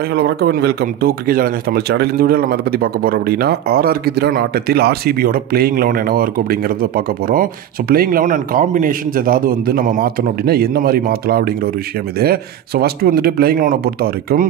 Hello வணக்கம் and welcome to cricket Challengers Tamil channel. இந்த வீடியோவில் நம்ம அதை பற்றி பார்க்க போகிறோம் அப்படின்னா ஆர்ஆருக்கு எதிரான ஆட்டத்தில் ஆர்சிபியோட பிளேயிங் லெவன் என்னவாக இருக்கும் அப்படிங்கிறத பார்க்க போகிறோம். So playing eleven and combinations ஏதாவது நம்ம மாற்றணும் அப்படின்னா எந்த மாதிரி மாற்றலாம் அப்படிங்கிற ஒரு விஷயம் இது. ஸோ ஃபஸ்ட்டு பிளேயிங் லெவனை பொறுத்த வரைக்கும்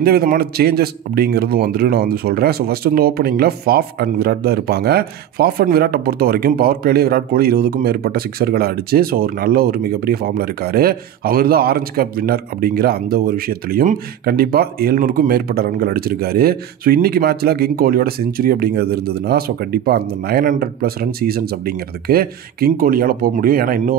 எந்த விதமான சேஞ்சஸ் அப்படிங்கிறது நான் சொல்கிறேன். ஸோ ஃபஸ்ட்டு ஓப்பனிங்கில் ஃபாஃப் அண்ட் விராட் தான் இருப்பாங்க. ஃபாஃப் அண்ட் விராட்டை பொறுத்த வரைக்கும் பவர் பிளேலேயே விராட் கோலி 20க்கும் மேற்பட்ட சிக்ஸர்களை அடிச்சு ஒரு நல்ல ஒரு மிகப்பெரிய ஃபார்மில் இருக்கார். அவர் தான் ஆரஞ்சு கேப் வின்னர் அப்படிங்கிற அந்த ஒரு விஷயத்துலையும் கண்டிப்பாக 700க்கும் மேற்பட்ட ரன்கள் அடிச்சிருக்காரு. ஸோ இன்றைக்கி மேட்ச்சில் கிங் கோலியோட செஞ்சுரி அப்படிங்கிறது இருந்ததுன்னா கண்டிப்பாக அந்த 900+ ரன் சீசன்ஸ் அப்படிங்கிறதுக்கு கிங் கோலியால் போக முடியும். ஏன்னா இன்னும்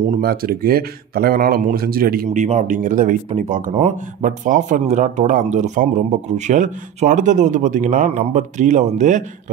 3 மேட்ச் இருக்குது. தலைவனால் 3 செஞ்சுரி அடிக்க முடியுமா அப்படிங்கிறத வெயிட் பண்ணி பார்க்கணும். பட் ஃபாஃப் அண்ட் விராட்டோட அந்த ஒரு ஃபார்ம் ரொம்ப க்ரூஷியல். ஸோ அடுத்தது பார்த்திங்கன்னா நம்பர் 3ல்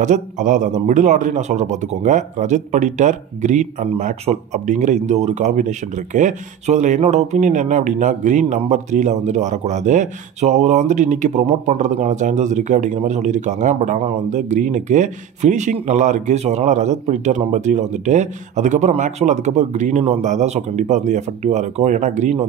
ரஜத், அதாவது அந்த மிடில் ஆர்டரே நான் சொல்கிற பார்த்துக்கோங்க. Rajat Patidar, green and Maxwell அப்படிங்கிற இந்த ஒரு காம்பினேஷன் இருக்குது. ஸோ அதில் என்னோட ஒப்பீனியன் என்ன அப்படின்னா கிரீன் நம்பர் 3ல் வரக்கூடாது. ஸோ அவரை இன்றைக்கி ப்ரொமோட் பண்ணுறதுக்கான சான்சஸ் இருக்குது அப்படிங்கிற மாதிரி சொல்லியிருக்காங்க. பட் ஆனால் க்ரீனுக்கு ஃபினிஷிங் நல்லா இருக்குது. ஸோ அதனால் ரஜத் படிட்டர் நம்பர் 3ல் அதுக்கப்புறம் மேக்ஸ்வெல், அதுக்கப்புறம் க்ரீனுன்னு வந்தால் தான் கண்டிப்பாக எஃபெக்டிவாக இருக்கும். ஏன்னா க்ரீன்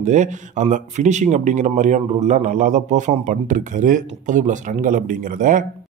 அந்த ஃபினிஷிங் அப்படிங்கிற மாதிரியான ரூலில் நல்லா தான் பெர்ஃபார்ம் பண்ணிட்டுருக்காரு. 30+ ரன்கள் அப்படிங்கிறத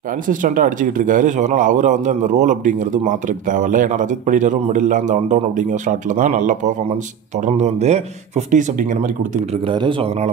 கன்சிஸ்டண்ட்டாக அடிச்சுக்கிட்டு இருக்காரு. ஸோ அதனால் அவரை அந்த ரோல் அப்படிங்கிறது மாற்றுறதுக்கு தேவையில்லை. ஏன்னா ரஜத் படிட்டரும் மிடில் அந்த 1 டவுன் அப்படிங்கிற ஸ்டார்ட்டில் தான் நல்ல பர்ஃபார்மன்ஸ் தொடர்ந்து 50s அப்படிங்கிற மாதிரி கொடுத்துக்கிட்டு இருக்கிறாரு. ஸோ அதனால்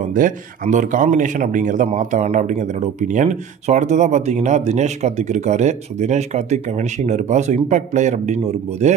அந்த ஒரு காம்பினேஷன் அப்படிங்கிறத மாற்ற வேண்டாம் அப்படிங்கிறது என்னோட ஒப்பீனியன். ஸோ அடுத்ததாக பார்த்தீங்கன்னா தினேஷ் கார்த்திக் இருக்கார். ஸோ தினேஷ் கார்த்திக் ஃபினிஷிங்கில் இருப்பார். ஸோ இம்பாக்ட் பிளேயர் அப்படின்னு வரும்போது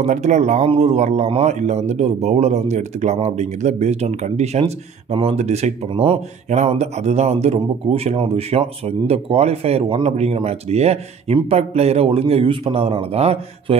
அந்த இடத்துல லாம்ரூர் வரலாமா இல்லை ஒரு பவுலரை எடுத்துக்கலாமா அப்படிங்கிறத பேஸ்ட் ஆன் கண்டிஷன்ஸ் நம்ம டிசைட் பண்ணணும். ஏன்னா அதுதான் ரொம்ப க்ரூஷியலான ஒரு விஷயம். ஸோ இந்த குவாலிஃபயர் 1 அப்படிங்கிற மேட்ச்லேயே இம்பாக்ட் பிளேயரை ஒழுங்காக யூஸ் பண்ணாதனால தான்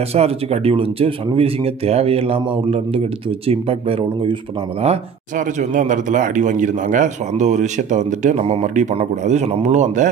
எஸ்ஆர்ஹெச்சுக்கு அடி விழுந்துச்சு. சன்வீர் சிங்கை தேவையில்லாமல் உள்ளேருந்து எடுத்து வச்சு இம்பாக்ட் பிளேயரை ஒழுங்காக யூஸ் பண்ணாமல் தான் எஸ்ஆர்ஹெச் அந்த இடத்துல அடி வாங்கியிருந்தாங்க. ஸோ அந்த ஒரு விஷயத்தை நம்ம மறுபடியும் பண்ணக்கூடாது. ஸோ நம்மளும் அந்த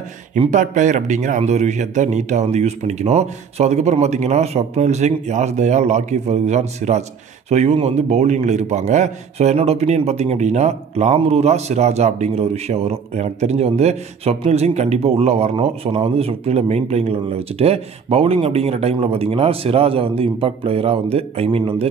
இம்பாக்ட் பிளேயர் அப்படிங்கிற அந்த ஒரு விஷயத்தை நீட்டாக யூஸ் பண்ணிக்கணும். ஸோ அதுக்கப்புறம் பார்த்தீங்கன்னா ஸ்வப்னில் சிங், யாஷ் தயால், லாக்கி ஃபர்குசன், சிராஜ். ஸோ இவங்க பவுலிங்கில் இருப்பாங்க. ஸோ என்னோட ஒப்பீனியன் பார்த்திங்க அப்படின்னா லாம்ரூரா சிராஜா அப்படிங்கிற ஒரு விஷயம் வரும். எனக்கு தெரிஞ்சு ஸ்வப்னில் சிங் கண்டிப்பாக உள்ளே வரணும். ஸோ நான் ஸ்வப்னில் மெயின் பிளேயிங் லெவலில் வச்சுட்டு பவுலிங் அப்படிங்கிற டைமில் பார்த்தீங்கன்னா சிராஜை இம்பாக்ட் பிளேயராக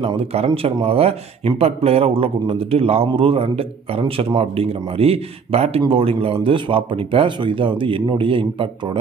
நான் கரண் சர்மாவை இம்பாக்ட் பிளேயராக உள்ளே கொண்டு வந்துட்டு லாம்ரூர் அண்ட் கரண் சர்மா அப்படிங்கிற மாதிரி பேட்டிங் பவுலிங்கில் ஸ்வாப் பண்ணிப்பேன். ஸோ இதை என்னுடைய இம்பாக்டோட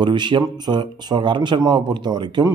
ஒரு விஷயம். ஸோ கரண் சர்மாவை பொறுத்த வரைக்கும்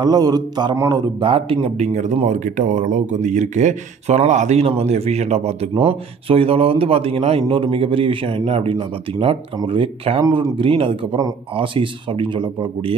நல்ல ஒரு தரமான ஒரு பேட்டிங் அப்படிங்கிறதும் அவர்கிட்ட ஓரளவுக்கு இருக்குது. ஸோ அதனால் அதையும் நம்ம எஃபிஷியண்ட்டாக பார்த்துக்கணும். ஸோ இதில் பார்த்தீங்கன்னா இன்னொரு மிகப்பெரிய விஷயம் என்ன அப்படின்னா பார்த்தீங்கன்னா நம்மளுடைய கேமரூன் கிரீன், அதுக்கப்புறம் ஆசீஸ் அப்படின்னு சொல்லப்படக்கூடிய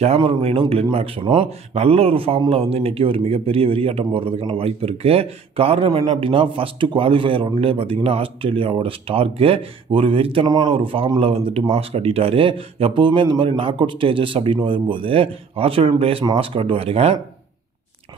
கேமரூன் கிரீனும் கிளென் மேக்ஸ்வெலும் நல்ல ஒரு ஃபார்மில் இன்றைக்கி ஒரு மிகப்பெரிய வெறியாட்டம் போடுறதுக்கான வாய்ப்பு இருக்குது. காரணம் என்ன அப்படின்னா ஃபஸ்ட்டு குவாலிஃபயர் 1லே பார்த்தீங்கன்னா ஆஸ்திரேலியாவோட ஸ்டார்க்கு ஒரு வெறித்தனமான ஒரு ஃபார்மில் மார்க்ஸ் கட்டிட்டார். எப்போவுமே இந்த மாதிரி நாக் அவுட் ஸ்டேஜஸ் அப்படின்னு வரும்போது ஆஸ்திரேலியன் பிளேயர்ஸ் மார்க்ஸ் காட்டுவாருங்க.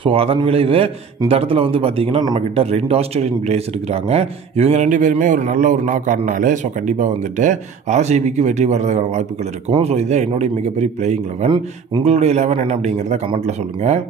ஸோ அதன் விளைவு இந்த இடத்துல பார்த்திங்கன்னா நம்மக்கிட்ட 2 ஆஸ்திரேலியன் பிளேயர்ஸ் இருக்கிறாங்க. இவங்க 2 பேருமே ஒரு நல்ல ஒரு நாக் ஆடினாலே கண்டிப்பாக ஆர்சிபிக்கு வெற்றி பெறதுக்கான வாய்ப்புகள் இருக்கும். ஸோ இதுதான் என்னுடைய மிகப்பெரிய பிளேயிங் 11. உங்களுடைய 11 என்ன அப்படிங்கிறத கமெண்ட்டில் சொல்லுங்கள்.